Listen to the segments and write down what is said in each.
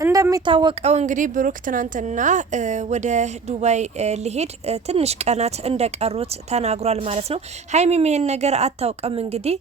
እንደሚታወቀው እንግዲህ ብሩክ ትናንትና ወደ ዱባይ ሊሄድ ትንሽ ቀናት እንደቀሩት ተናግሯል ማለት ነው። ሀይሚም ይሄን ነገር አታውቅም እንግዲህ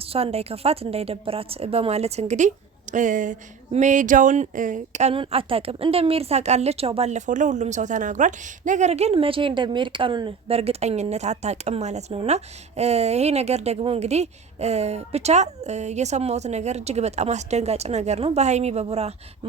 እሷ እንዳይከፋት እንዳይደብራት በማለት እንግዲህ ሜጃውን ቀኑን አታውቅም። እንደሚሄድ ታውቃለች፣ ያው ባለፈው ለሁሉም ሰው ተናግሯል። ነገር ግን መቼ እንደሚሄድ ቀኑን በእርግጠኝነት አታውቅም ማለት ነውና ይሄ ነገር ደግሞ እንግዲህ ብቻ የሰማሁት ነገር እጅግ በጣም አስደንጋጭ ነገር ነው በሀይሚ በቡራ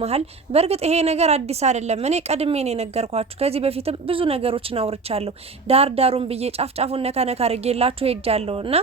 መሀል። በእርግጥ ይሄ ነገር አዲስ አይደለም። እኔ ቀድሜ ነው የነገርኳችሁ። ከዚህ በፊትም ብዙ ነገሮችን አውርቻለሁ። ዳር ዳሩን ብዬ ጫፍ ጫፉን ነካ ነካ አድርጌላችሁ ሄጃለሁ እና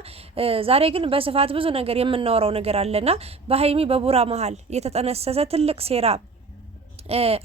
ዛሬ ግን በስፋት ብዙ ነገር የምናወራው ነገር አለና በሀይሚ በቡራ መሀል የተጠነሰሰ ትልቅ ሴራ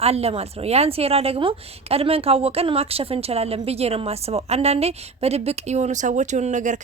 አለ ማለት ነው። ያን ሴራ ደግሞ ቀድመን ካወቀን ማክሸፍ እንችላለን ብዬ ነው የማስበው። አንዳንዴ በድብቅ የሆኑ ሰዎች የሆኑ ነገር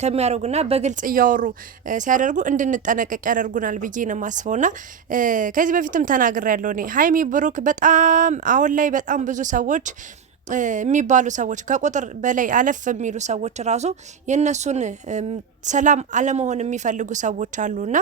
ከሚያደርጉና በግልጽ እያወሩ ሲያደርጉ እንድንጠነቀቅ ያደርጉናል ብዬ ነው የማስበውና ከዚህ በፊትም ተናግሬያለሁ። እኔ ሀይሚ ብሩክ በጣም አሁን ላይ በጣም ብዙ ሰዎች የሚባሉ ሰዎች ከቁጥር በላይ አለፍ የሚሉ ሰዎች ራሱ የነሱን ሰላም አለመሆን የሚፈልጉ ሰዎች አሉና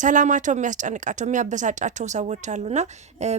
ሰላማቸው የሚያስጨንቃቸው የሚያበሳጫቸው ሰዎች አሉና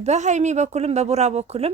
በሀይሚ በኩልም በቡራ በኩልም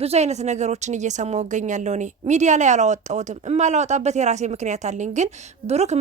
ብዙ አይነት ነገሮችን እየሰማው እገኛለሁ። እኔ ሚዲያ ላይ አላወጣሁትም። እማላወጣበት የራሴ ምክንያት አለኝ። ግን ብሩክ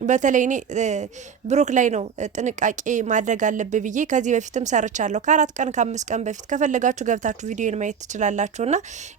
በተለይ እኔ ብሩክ ላይ ነው ጥንቃቄ ማድረግ አለብኝ ብዬ ከዚህ በፊትም ሰርቻለሁ። ከ4 ቀን ከ5 ቀን በፊት ከፈለጋችሁ ገብታችሁ ቪዲዮን ማየት ትችላላችሁና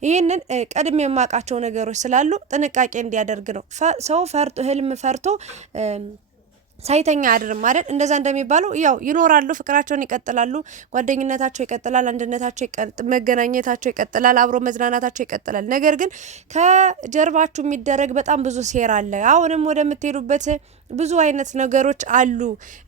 ይሄንን ቀድሜ የማውቃቸው ነገሮች ስላሉ ጥንቃቄ እንዲያደርግ ነው። ሰው ህልም ፈርቶ ሳይተኛ አድርም ማለት እንደዛ እንደሚባለው ያው ይኖራሉ፣ ፍቅራቸውን ይቀጥላሉ፣ ጓደኝነታቸው ይቀጥላል፣ አንድነታቸው መገናኘታቸው ይቀጥላል፣ አብሮ መዝናናታቸው ይቀጥላል። ነገር ግን ከጀርባችሁ የሚደረግ በጣም ብዙ ሴራ አለ። አሁንም ወደምትሄዱበት ብዙ አይነት ነገሮች አሉ።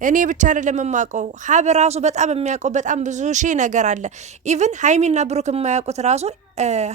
እኔ ብቻ አይደለም የማውቀው፣ ሀብ ራሱ በጣም የሚያውቀው በጣም ብዙ ሺህ ነገር አለ። ኢቭን ሀይሚና ብሩክ የማያውቁት ራሱ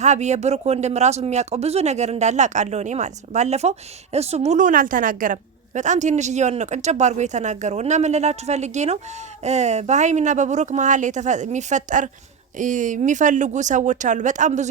ሀብ የብሩክ ወንድም ራሱ የሚያውቀው ብዙ ነገር እንዳለ አውቃለሁ እኔ ማለት ነው። ባለፈው እሱ ሙሉውን አልተናገረም። በጣም ትንሽ እየሆነ ነው ቅንጭብ አድርጎ የተናገረው እና ምን ልላችሁ ፈልጌ ነው በሀይሚና በብሩክ መሀል የሚፈጠር የሚፈልጉ ሰዎች አሉ። በጣም ብዙ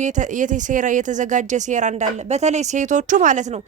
የተዘጋጀ ሴራ እንዳለ በተለይ ሴቶቹ ማለት ነው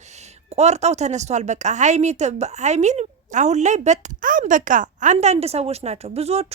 ቆርጠው ተነስተዋል። በቃ ሀይሚን አሁን ላይ በጣም በቃ አንዳንድ ሰዎች ናቸው። ብዙዎቹ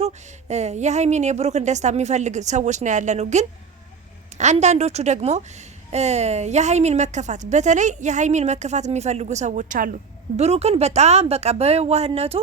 የሀይሚን የብሩክን ደስታ የሚፈልግ ሰዎች ነው ያለ ነው። ግን አንዳንዶቹ ደግሞ የሀይሚን መከፋት በተለይ የሀይሚን መከፋት የሚፈልጉ ሰዎች አሉ። ብሩክን በጣም በቃ በየዋህነቱ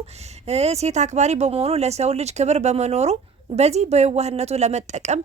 ሴት አክባሪ በመሆኑ ለሰው ልጅ ክብር በመኖሩ በዚህ በየዋህነቱ ለመጠቀም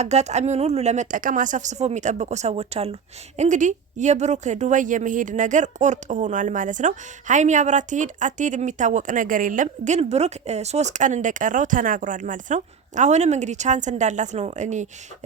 አጋጣሚውን ሁሉ ለመጠቀም አሰፍስፎ የሚጠብቁ ሰዎች አሉ። እንግዲህ የብሩክ ዱባይ የመሄድ ነገር ቆርጥ ሆኗል ማለት ነው። ሀይሚ አብራት አትሄድ የሚታወቅ ነገር የለም። ግን ብሩክ 3 ቀን እንደቀረው ተናግሯል ማለት ነው። አሁንም እንግዲህ ቻንስ እንዳላት ነው እኔ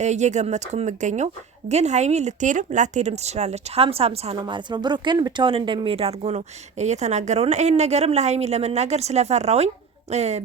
እየገመትኩ የምገኘው። ግን ሀይሚ ልትሄድም ላትሄድም ትችላለች። 50-50 ነው ማለት ነው። ብሩክ ግን ብቻውን እንደሚሄድ አድርጎ ነው የተናገረውና ይሄን ነገርም ለሀይሚ ለመናገር ስለፈራውኝ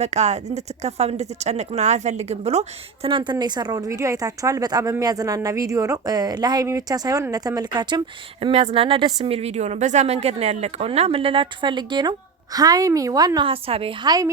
በቃ እንድትከፋ እንድትጨነቅ ምናምን አልፈልግም ብሎ ትናንትና የሰራውን ቪዲዮ አይታችኋል። በጣም የሚያዝናና ቪዲዮ ነው። ለሀይሚ ብቻ ሳይሆን ለተመልካችም የሚያዝናና ደስ የሚል ቪዲዮ ነው። በዛ መንገድ ነው ያለቀውና ምን ልላችሁ ፈልጌ ነው ሀይሚ ዋናው ሀሳቤ ሀይሚ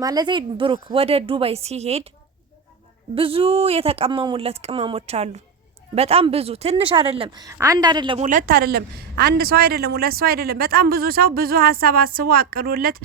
ማለቴ ብሩክ ወደ ዱባይ ሲሄድ ብዙ የተቀመሙለት ቅመሞች አሉ። በጣም ብዙ ትንሽ አይደለም፣ አንድ አይደለም፣ ሁለት አይደለም፣ አንድ ሰው አይደለም፣ ሁለት ሰው አይደለም፣ በጣም ብዙ ሰው ብዙ ሀሳብ አስቦ አቅዶለት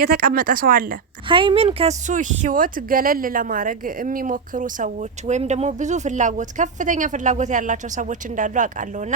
የተቀመጠ ሰው አለ። ሀይሚን ከሱ ህይወት ገለል ለማድረግ የሚሞክሩ ሰዎች ወይም ደግሞ ብዙ ፍላጎት ከፍተኛ ፍላጎት ያላቸው ሰዎች እንዳሉ አውቃለሁና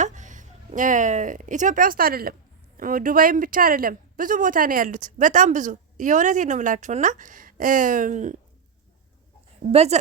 ኢትዮጵያ ውስጥ አይደለም ዱባይም ብቻ አይደለም ብዙ ቦታ ነው ያሉት። በጣም ብዙ የእውነቴን ነው የምላችሁና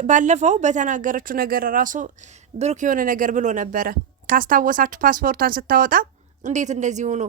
ባለፈው በተናገረችው ነገር ራሱ ብሩክ የሆነ ነገር ብሎ ነበረ። ካስታወሳችሁ ፓስፖርቷን ስታወጣ እንዴት እንደዚህ ሆኖ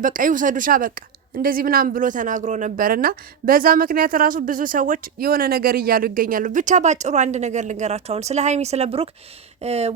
በቃ ይውሰዱሻ በቃ እንደዚህ ምናምን ብሎ ተናግሮ ነበርና በዛ ምክንያት ራሱ ብዙ ሰዎች የሆነ ነገር እያሉ ይገኛሉ። ብቻ ባጭሩ አንድ ነገር ልንገራችሁ። አሁን ስለ ሀይሚ ስለ ብሩክ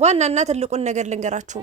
ዋናና ትልቁን ነገር ልንገራችሁ።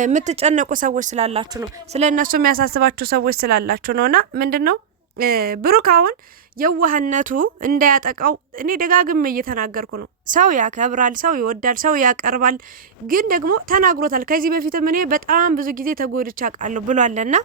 የምትጨነቁ ሰዎች ስላላችሁ ነው። ስለ እነሱ የሚያሳስባችሁ ሰዎች ስላላችሁ ነውና ምንድነው ብሩክ አሁን የዋህነቱ እንዳያጠቃው እኔ ደጋግሜ እየተናገርኩ ነው። ሰው ያከብራል፣ ሰው ይወዳል፣ ሰው ያቀርባል። ግን ደግሞ ተናግሮታል። ከዚህ በፊትም እኔ በጣም ብዙ ጊዜ ተጎድቻ ቃለሁ ብሏልና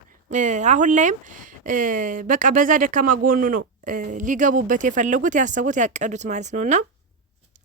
አሁን ላይም በቃ በዛ ደካማ ጎኑ ነው ሊገቡበት የፈለጉት ያሰቡት ያቀዱት ማለት ነውና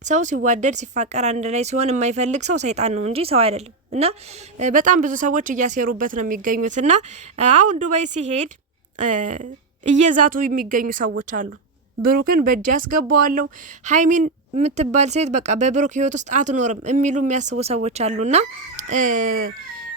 ሰው ሲዋደድ ሲፋቀር አንድ ላይ ሲሆን የማይፈልግ ሰው ሰይጣን ነው እንጂ ሰው አይደለም። እና በጣም ብዙ ሰዎች እያሴሩበት ነው የሚገኙትና አሁን ዱባይ ሲሄድ እየዛቱ የሚገኙ ሰዎች አሉ። ብሩክን በእጅ ያስገባዋለሁ፣ ሀይሚን የምትባል ሴት በቃ በብሩክ ህይወት ውስጥ አትኖርም የሚሉ የሚያስቡ ሰዎች አሉና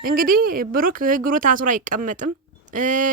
እንግዲህ ብሩክ እግሩ ታስሮ አይቀመጥም።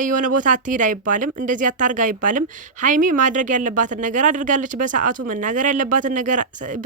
የሆነ ቦታ አትሄድ አይባልም፣ እንደዚህ አታርጋ አይባልም። ሀይሚ ማድረግ ያለባትን ነገር አድርጋለች፣ በሰዓቱ መናገር ያለባትን ነገር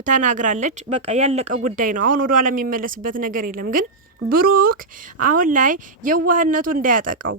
ተናግራለች። በቃ ያለቀ ጉዳይ ነው። አሁን ወደ ኋላ የሚመለስበት ነገር የለም። ግን ብሩክ አሁን ላይ የዋህነቱ እንዳያጠቃው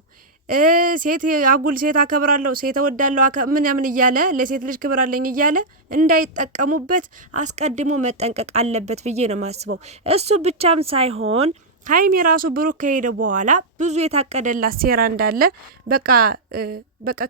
ሴት አጉል ሴት አከብራለሁ ሴት እወዳለሁ ምን እያለ ለሴት ልጅ ክብር አለኝ እያለ እንዳይጠቀሙበት አስቀድሞ መጠንቀቅ አለበት ብዬ ነው የማስበው። እሱ ብቻም ሳይሆን ሀይሚ ራሱ ብሩክ ከሄደ በኋላ ብዙ የታቀደላት ሴራ እንዳለ በቃ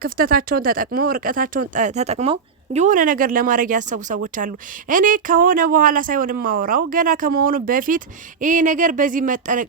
ክፍተታቸውን ተጠቅመው ርቀታቸውን ተጠቅመው የሆነ ነገር ለማድረግ ያሰቡ ሰዎች አሉ። እኔ ከሆነ በኋላ ሳይሆን ማወራው ገና ከመሆኑ በፊት ይሄ ነገር በዚህ መጠነቅ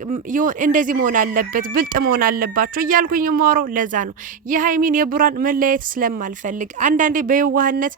እንደዚህ መሆን አለበት፣ ብልጥ መሆን አለባቸው እያልኩኝ ማወራው ለዛ ነው። የሀይሚን የቡራን መለየት ስለማልፈልግ አንዳንዴ በየዋህነት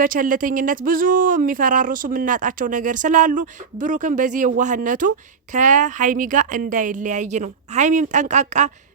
በቸለተኝነት ብዙ የሚፈራርሱ የምናጣቸው ነገር ስላሉ ብሩክን በዚህ የዋህነቱ ከሀይሚ ጋር እንዳይለያይ ነው። ሀይሚም ጠንቃቃ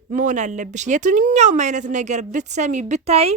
መሆን አለብሽ። የትኛውም አይነት ነገር ብትሰሚ ብታይ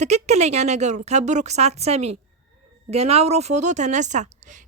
ትክክለኛ ነገሩን ከብሩክ ሳትሰሚ ገና አብሮ ፎቶ ተነሳ፣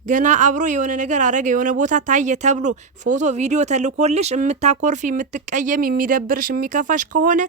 ገና አብሮ የሆነ ነገር አረገ፣ የሆነ ቦታ ታየ ተብሎ ፎቶ ቪዲዮ ተልኮልሽ የምታኮርፊ የምትቀየም የሚደብርሽ የሚከፋሽ ከሆነ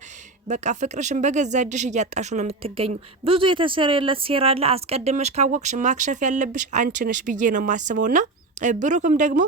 በቃ ፍቅርሽን በገዛ እጅሽ እያጣሹ ነው የምትገኙ። ብዙ የተሰረለት ሴራ አለ። አስቀድመሽ ካወቅሽ ማክሸፍ ያለብሽ አንቺ ነሽ ብዬ ነው የማስበውና ብሩክም ደግሞ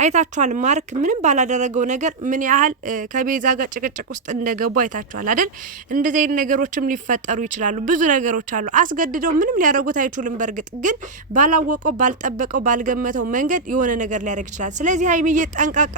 አይታችኋል። ማርክ ምንም ባላደረገው ነገር ምን ያህል ከቤዛ ጋር ጭቅጭቅ ውስጥ እንደገቡ አይታችኋል አይደል? እንደዚህ አይነት ነገሮችም ሊፈጠሩ ይችላሉ። ብዙ ነገሮች አሉ። አስገድደው ምንም ሊያደርጉት አይችሉም። በእርግጥ ግን ባላወቀው፣ ባልጠበቀው፣ ባልገመተው መንገድ የሆነ ነገር ሊያደርግ ይችላል። ስለዚህ ሀይሚዬ ጠንቃቃ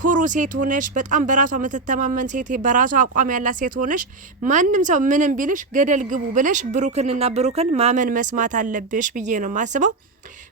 ኩሩ ሴት ሆነሽ በጣም በራሷ የምትተማመን ሴት በራሷ አቋም ያላት ሴት ሆነሽ ማንም ሰው ምንም ቢልሽ ገደል ግቡ ብለሽ ብሩክን ማመን መስማት አለብሽ ብዬ ነው ማስበው።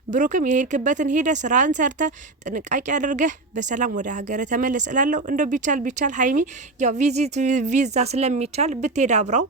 ብሩክም የሄድክበትን ሄደ ስራን ሰርተ ጥንቃቄ አድርገህ በሰላም ወደ ሀገር ተመለስ እላለሁ። እንደው ቢቻል ሀይሚ ያው ቪዚት ቪዛ ስለሚቻል ብትሄድ አብራው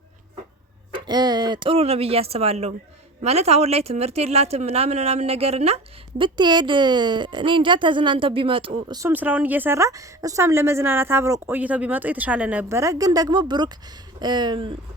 ጥሩ ነው ብዬ አስባለሁ። ማለት አሁን ላይ ትምህርት የላትም ምናምን ነገርና ብትሄድ እኔ እንጃ ተዝናንተው ቢመጡ እሱም ስራውን እየሰራ እሷም ለመዝናናት አብረው ቆይተው ቢመጡ የተሻለ ነበረ። ግን ደግሞ ብሩክ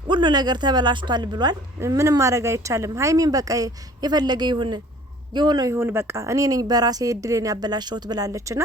ሁሉ ነገር ተበላሽቷል ብሏል። ምንም ማድረግ አይቻልም። ሀይሚን በቃ የፈለገ ይሁን በቃ እኔ ነኝ በራሴ እድሌን ያበላሽሁት ብላለችና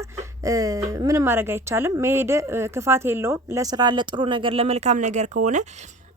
ምንም ማድረግ አይቻልም። መሄድ ክፋት የለውም። ለስራ ለጥሩ ነገር ለመልካም ነገር ከሆነ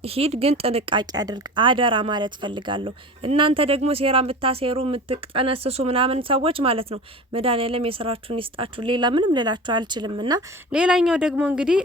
ሂድ፣ ግን ጥንቃቄ አድርግ አደራ ማለት ፈልጋለሁ። እናንተ ደግሞ ሴራ የምታሴሩ የምትጠነስሱ ምናምን ሰዎች ማለት ነው መድኃኒዓለም የስራችሁን ይስጣችሁ። ሌላ ምንም ልላችሁ አልችልምና ሌላኛው ደግሞ እንግዲህ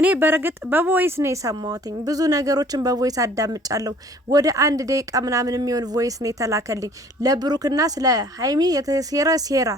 እኔ በርግጥ በቮይስ ነው የሰማሁትኝ። ብዙ ነገሮችን በቮይስ አዳምጫለሁ። ወደ 1 ደቂቃ ምናምን የሚሆን ቮይስ ነው የተላከልኝ ለብሩክና ስለ ሀይሚ የተሴረ ሴራ።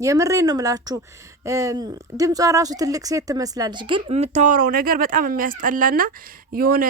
የምሬን ነው ምላችሁ። ድምጿ ራሱ ትልቅ ሴት ትመስላለች፣ ግን የምታወራው ነገር በጣም የሚያስጠላና የሆነ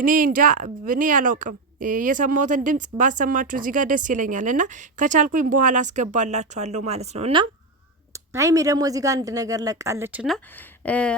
እኔ እንጃ እኔ ያላውቅም። የሰማሁትን ድምጽ ባሰማችሁ እዚህ ጋር ደስ ይለኛል እና ከቻልኩኝ በኋላ አስገባላችኋለሁ ማለት ነው። እና ሀይሚ ደግሞ እዚህ ጋር አንድ ነገር ለቃለችና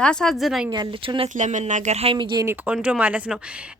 አሳዝናኛለች። እውነት ለመናገር ሀይሚዬ የኔ ቆንጆ ማለት ነው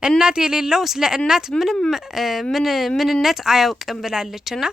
እናት የሌለው ስለ እናት ምንነት አያውቅም ብላለችና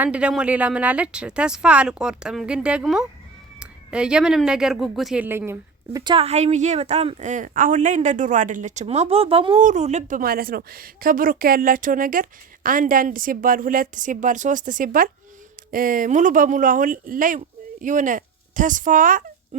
አንድ ደግሞ ሌላ ምን አለች? ተስፋ አልቆርጥም ግን ደግሞ የምንም ነገር ጉጉት የለኝም። ብቻ ሀይሚዬ በጣም አሁን ላይ እንደ ድሮ አይደለችም። በሙሉ ልብ ማለት ነው ከብሩክ ያላቸው ነገር አንድ ሲባል 2 ሲባል 3 ሲባል ሙሉ በሙሉ አሁን ላይ የሆነ ተስፋዋ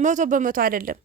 100% አይደለም።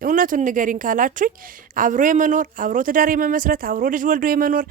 እውነቱን ንገሪን ካላችሁኝ አብሮ የመኖር አብሮ ትዳር የመመስረት አብሮ ልጅ ወልዶ የመኖር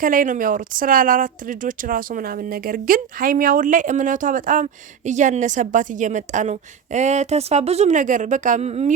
ከላይ ነው የሚያወሩት ስለ 4 ልጆች ራሱ ምናምን ነገር። ግን ሀይሚ አሁን ላይ እምነቷ በጣም እያነሰባት እየመጣ ነው። ተስፋ ብዙም ነገር በቃ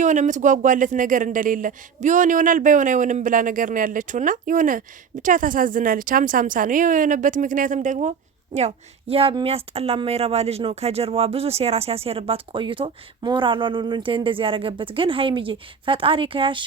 የሆነ የምትጓጓለት ነገር እንደሌለ ቢሆን ይሆናል ባይሆን አይሆንም ብላ ነገር ነው ያለችውና የሆነ ብቻ ታሳዝናለች። 50-50 ነው የሆነበት። ምክንያቱም ደግሞ ያው ያ የሚያስጠላ የማይረባ ልጅ ነው ከጀርባዋ ብዙ ሴራ ሲያሴርባት ቆይቶ ሞራሏን ሁሉ እንደዚህ ያደረገበት። ግን ሀይሚዬ ፈጣሪ ከያሽ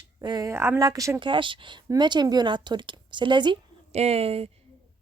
አምላክሽን ከያሽ መቼም ቢሆን አትወድቂም። ስለዚህ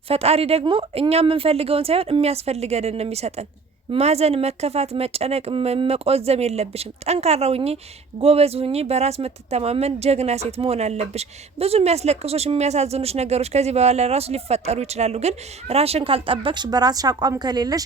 ፈጣሪ ደግሞ እኛ የምንፈልገውን ሳይሆን የሚያስፈልገንን ነው የሚሰጠን። ማዘን፣ መከፋት፣ መጨነቅ፣ መቆዘም የለብሽም። ጠንካራ ሁኚ፣ ጎበዝ ሁኚ፣ በራስ መተማመን ጀግና ሴት መሆን አለብሽ። ብዙ የሚያስለቅሶሽ የሚያሳዝኑሽ ነገሮች ከዚህ በኋላ ራሱ ሊፈጠሩ ይችላሉ። ግን ራስሽን ካልጠበቅሽ በራስሽ አቋም ከሌለሽ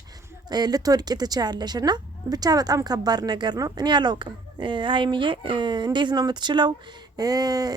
ልትወድቂ ትችያለሽ እና ብቻ በጣም ከባድ ነገር ነው። እኔ አላውቅም ሀይሚዬ እንዴት ነው የምትችለው?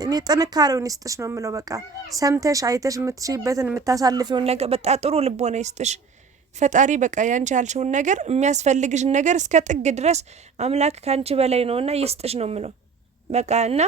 እኔ ጥንካሬውን ይስጥሽ ነው የምለው። በቃ ሰምተሽ አይተሽ የምትሽይበትን የምታሳልፊውን ነገር በጣም ጥሩ ልቦና ይስጥሽ ፈጣሪ። በቃ ያንቺ ያልሽውን ነገር የሚያስፈልግሽን ነገር እስከ ጥግ ድረስ አምላክ ካንቺ በላይ ነውና ይስጥሽ ነው የምለው። በቃ እና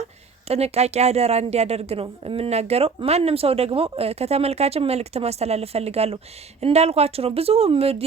ጥንቃቄ አደራ እንዲያደርግ ነው የምናገረው። ማንም ሰው ደግሞ ከተመልካችን መልእክት ማስተላለፍ ፈልጋለሁ። እንዳልኳችሁ ነው ብዙ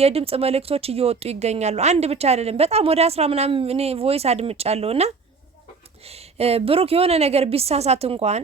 የድምጽ መልእክቶች እየወጡ ይገኛሉ። አንድ ብቻ አይደለም፣ በጣም ወደ 10 ምናምን እኔ ቮይስ አድምጫለሁና ብሩክ የሆነ ነገር ቢሳሳት እንኳን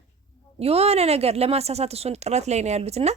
የሆነ ነገር ለማሳሳት እሱን ጥረት ላይ ነው ያሉትና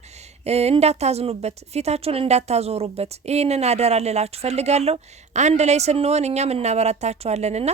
እንዳታዝኑበት፣ ፊታችሁን እንዳታዞሩበት ይሄንን አደራ ልላችሁ ፈልጋለሁ። አንድ ላይ ስንሆን እኛም እናበረታችኋለንና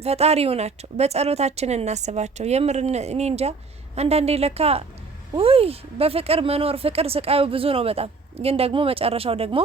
ፈጣሪው ናቸው። በጸሎታችን እናስባቸው። የምር እኔ እንጃ አንዳንዴ ለካ ውይ በፍቅር መኖር ፍቅር ስቃዩ ብዙ ነው በጣም ግን ደግሞ መጨረሻው ደግሞ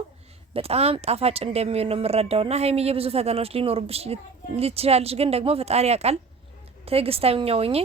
በጣም ጣፋጭ እንደሚሆን ነው የምረዳውና ሀይሚዬ ብዙ ፈተናዎች ሊኖርብሽ ልትችላለሽ፣ ግን ደግሞ ፈጣሪ ያውቃል። ትዕግስተኛ ሆኜ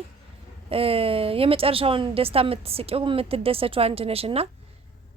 የመጨረሻውን ደስታ የምትስቂው የምትደሰችው አንቺ ነሽና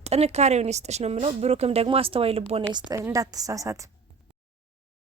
ጥንካሬውን ይስጥሽ ነው የምለው። ብሩክም ደግሞ አስተዋይ ልቦና ይስጥ እንዳትሳሳት።